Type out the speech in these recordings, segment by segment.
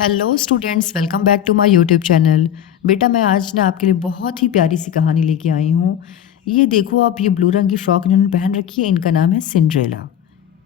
Hello students, welcome back to my YouTube channel. बेटा मैं आज ना आपके लिए बहुत ही प्यारी सी कहानी लेके आई हूँ। ये देखो आप, ये ब्लू रंग की फ्रॉक इन्होंने पहन रखी है, इनका नाम है सिंड्रेला,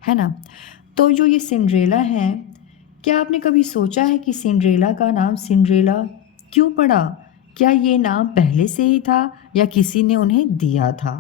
है ना। तो जो ये सिंड्रेला हैं, क्या आपने कभी सोचा है कि सिंड्रेला का नाम सिंड्रेला क्यों पड़ा? क्या ये नाम पहले से ही था या किसी ने उन्हें दिया था?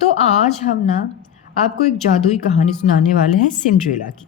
तो आज हम ना आपको एक जादुई कहानी सुनाने वाले हैं सिंड्रेला की,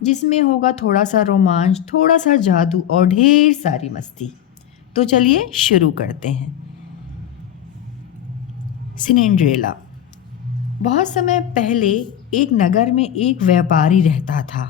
जिसमें होगा थोड़ा सा रोमांच, थोड़ा सा जादू और ढेर सारी मस्ती। तो चलिए शुरू करते हैं। सिंड्रेला। बहुत समय पहले एक नगर में एक व्यापारी रहता था।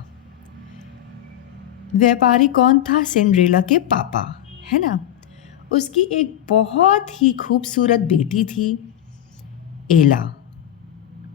व्यापारी कौन था? सिंड्रेला के पापा, है ना। उसकी एक बहुत ही खूबसूरत बेटी थी, एला।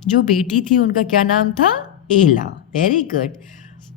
जो बेटी थी उनका क्या नाम था? एला। Very good.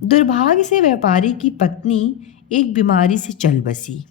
दुर्भाग्य से व्यापारी की पत्नी एक बीमारी से चल बसी,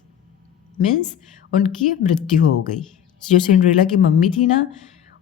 मीन्स उनकी मृत्यु हो गई। जो सिंड्रेला की मम्मी थी ना,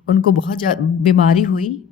उनको बहुत बीमारी हुई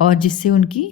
और जिससे उनकी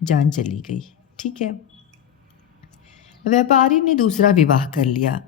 जान चली गई। ठीक है। व्यापारी ने दूसरा विवाह कर लिया।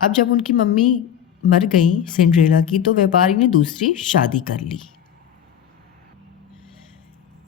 अब जब उनकी मम्मी मर गई सिंड्रेला की, तो व्यापारी ने दूसरी शादी कर ली।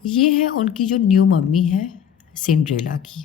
ये है उनकी जो न्यू मम्मी है सिंड्रेला की।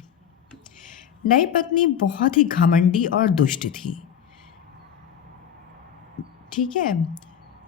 नई पत्नी बहुत ही घमंडी और दुष्ट थी। ठीक है।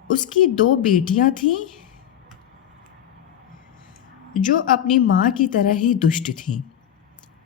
उसकी दो बेटियां थीं जो अपनी माँ की तरह ही दुष्ट थीं।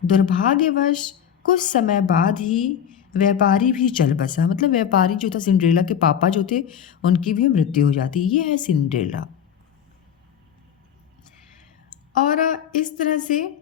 दुर्भाग्यवश कुछ समय बाद ही व्यापारी भी चल बसा। मतलब व्यापारी जो था, सिंड्रेला के पापा जो थे, उनकी भी मृत्यु हो जाती। ये है सिंड्रेला। और इस तरह से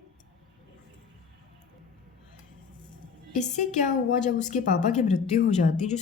इससे क्या हुआ, जब उसके पापा की मृत्यु हो जाती, जो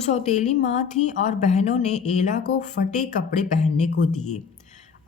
सौतेली माँ थी और बहनों ने एला को फटे कपड़े पहनने को दिए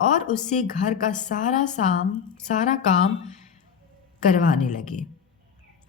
और उससे घर का सारा काम करवाने लगे।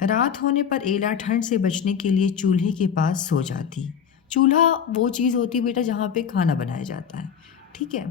रात होने पर एला ठंड से बचने के लिए चूल्हे के पास सो जाती। चूल्हा वो चीज़ होती बेटा जहाँ पे खाना बनाया जाता है। ठीक है।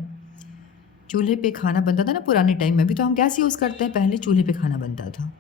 चूल्हे पे खाना बनता था ना पुराने टाइम में। अभी तो हम गैस यूज़ करते हैं, पहले चूल्हे पे खाना बनता था।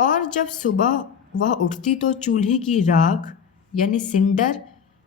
और जब सुबह वह उठती तो चूल्हे की राख यानी सिंडर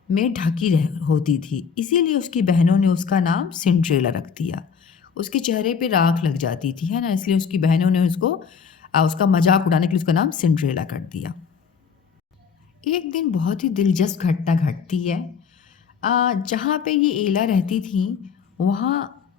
में ढकी होती थी। इसीलिए उसकी बहनों ने उसका नाम सिंड्रेला रख दिया। उसके चेहरे पे राख लग जाती थी, है ना, इसलिए उसकी बहनों ने उसका मजाक उड़ाने के लिए उसका नाम सिंड्रेला कर दिया। एक दिन बहुत ही दिलचस्प घटना घटती है। जहाँ पे ये एला रहती थी, वहाँ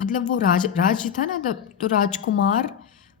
मतलब वो राज्य था ना तब, तो राजकुमार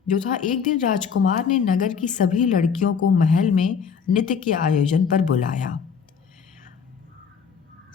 जो था, एक दिन राजकुमार ने नगर की सभी लड़कियों को महल में नृत्य के आयोजन पर बुलाया।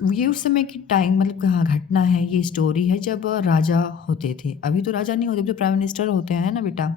ये उस समय की टाइम, मतलब कहाँ घटना है, ये स्टोरी है जब राजा होते थे। अभी तो राजा नहीं होते, अभी तो प्राइम मिनिस्टर होते हैं ना बेटा।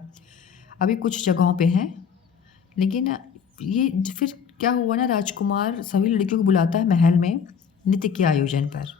अभी कुछ जगहों पे हैं, लेकिन ये फिर क्या हुआ ना, राजकुमार सभी लड़कियों को बुलाता है महल में नृत्य के आयोजन पर।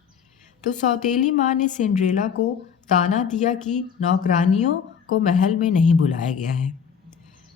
तो सौतेली माँ ने सिंड्रेला को ताना दिया कि नौकरानियों को महल में नहीं बुलाया गया है।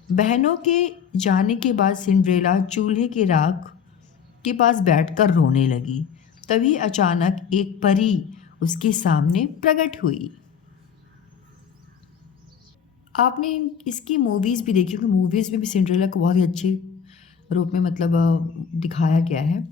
बहनों के जाने के बाद सिंड्रेला चूल्हे के राख के पास बैठकर रोने लगी। तभी अचानक एक परी उसके सामने प्रकट हुई। आपने इसकी मूवीज़ भी देखी होगी। मूवीज़ में भी सिंड्रेला को बहुत ही अच्छे रूप में मतलब दिखाया गया है।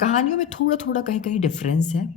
कहानियों में थोड़ा थोड़ा कहीं कहीं डिफरेंस है।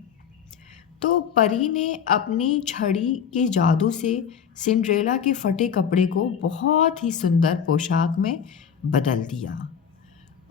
तो परी ने अपनी छड़ी के जादू से सिंड्रेला के फटे कपड़े को बहुत ही सुंदर पोशाक में बदल दिया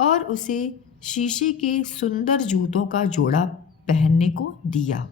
और उसे शीशे के सुंदर जूतों का जोड़ा पहनने को दिया।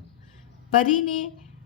परी ने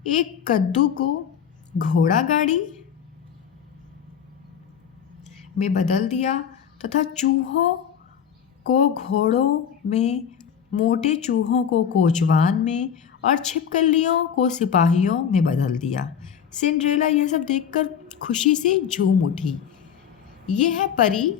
एक कद्दू को घोड़ा गाड़ी में बदल दिया तथा चूहों को घोड़ों में, मोटे चूहों को कोचवान में और छिपकलियों को सिपाहियों में बदल दिया। सिंड्रेला यह सब देखकर खुशी से झूम उठी। ये है परी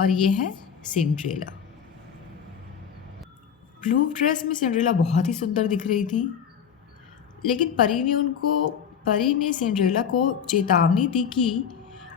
और ये है सिंड्रेला। ब्लू ड्रेस में सिंड्रेला बहुत ही सुंदर दिख रही थी, लेकिन परी ने सिंड्रेला को चेतावनी दी कि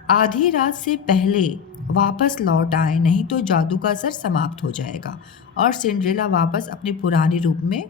आधी रात से पहले वापस लौट आए, नहीं तो जादू का असर समाप्त हो जाएगा और सिंड्रेला वापस अपने पुराने रूप में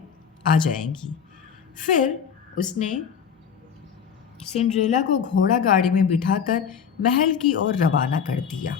आ जाएंगी। फिर उसने सिंड्रेला को घोड़ा गाड़ी में बिठाकर महल की ओर रवाना कर दिया।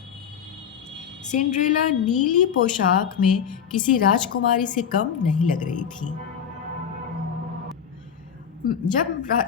सिंड्रेला नीली पोशाक में किसी राजकुमारी से कम नहीं लग रही थी।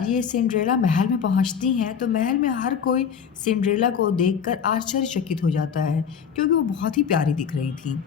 ये सिंड्रेला महल में पहुंचती हैं तो महल में हर कोई सिंड्रेला को देखकर आश्चर्यचकित हो जाता है, क्योंकि वो बहुत ही प्यारी दिख रही थी।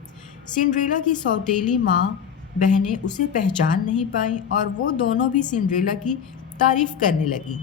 सिंड्रेला की सौतेली माँ बहनें उसे पहचान नहीं पाईं और वो दोनों भी सिंड्रेला की तारीफ करने लगीं,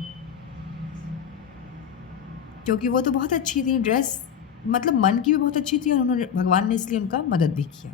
क्योंकि वो तो बहुत अच्छी थी, ड्रेस मतलब मन की भी बहुत अच्छी थी और उन्होंने भगवान ने इसलिए उनका मदद भी किया।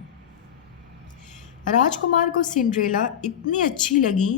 राजकुमार को सिंड्रेला इतनी अच्छी लगी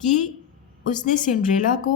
कि उसने सिंड्रेला को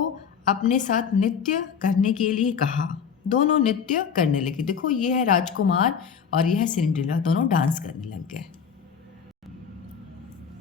अपने साथ नृत्य करने के लिए कहा। दोनों नृत्य करने लगे। देखो, ये है राजकुमार और ये है सिंड्रेला, दोनों डांस करने लग गए।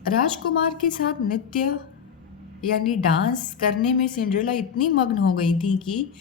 राजकुमार के साथ नृत्य यानी डांस करने में सिंड्रेला इतनी मग्न हो गई थी कि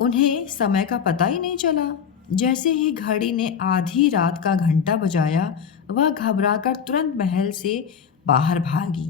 उन्हें समय का पता ही नहीं चला। जैसे ही घड़ी ने आधी रात का घंटा बजाया, वह घबराकर तुरंत महल से बाहर भागी।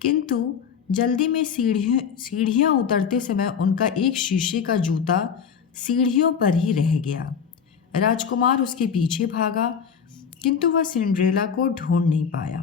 किंतु जल्दी में सीढ़ियाँ उतरते समय उनका एक शीशे का जूता सीढ़ियों पर ही रह गया। राजकुमार उसके पीछे भागा, किंतु वह सिंड्रेला को ढूंढ नहीं पाया,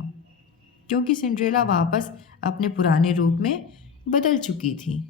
क्योंकि सिंड्रेला वापस अपने पुराने रूप में बदल चुकी थी।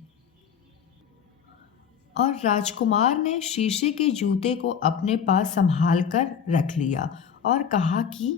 और राजकुमार ने शीशे के जूते को अपने पास संभाल कर रख लिया और कहा कि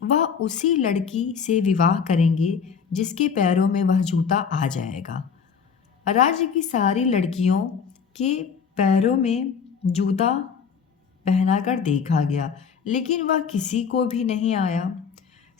वह उसी लड़की से विवाह करेंगे जिसके पैरों में वह जूता आ जाएगा। राज्य की सारी लड़कियों के पैरों में जूता पहनाकर देखा गया, लेकिन वह किसी को भी नहीं आया।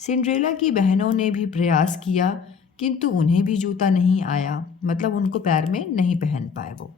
सिंड्रेला की बहनों ने भी प्रयास किया, किंतु उन्हें भी जूता नहीं आया, मतलब उनको पैर में नहीं पहन पाए वो।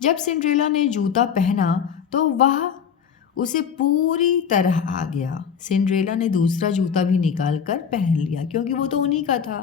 जब सिंड्रेला ने जूता पहना तो वह उसे पूरी तरह आ गया। सिंड्रेला ने दूसरा जूता भी निकाल कर पहन लिया, क्योंकि वो तो उन्हीं का था।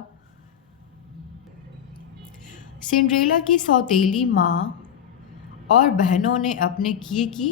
सिंड्रेला की सौतेली माँ और बहनों ने अपने किए की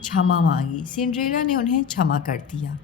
क्षमा मांगी। सिंड्रेला ने उन्हें क्षमा कर दिया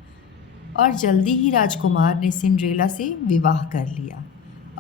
और जल्दी ही राजकुमार ने सिंड्रेला से विवाह कर लिया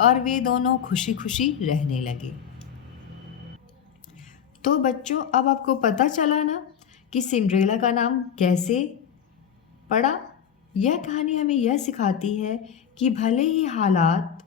और वे दोनों खुशी खुशी रहने लगे। तो बच्चों, अब आपको पता चला ना कि सिंड्रेला का नाम कैसे पड़ा। यह कहानी हमें यह सिखाती है कि भले ही हालात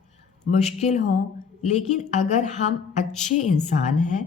मुश्किल हों, लेकिन अगर हम अच्छे इंसान हैं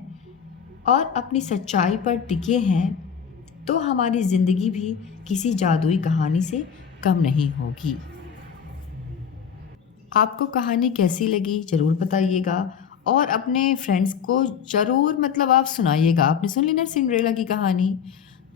और अपनी सच्चाई पर टिके हैं तो हमारी ज़िंदगी भी किसी जादुई कहानी से कम नहीं होगी। आपको कहानी कैसी लगी ज़रूर बताइएगा और अपने फ्रेंड्स को ज़रूर मतलब आप सुनाइएगा। आपने सुन ली ना सिंड्रेला की कहानी,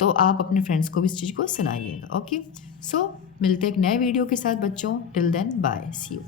तो आप अपने फ्रेंड्स को भी इस चीज़ को सुनाइएगा। ओके, सो मिलते हैं एक नए वीडियो के साथ बच्चों। Till then bye, see you.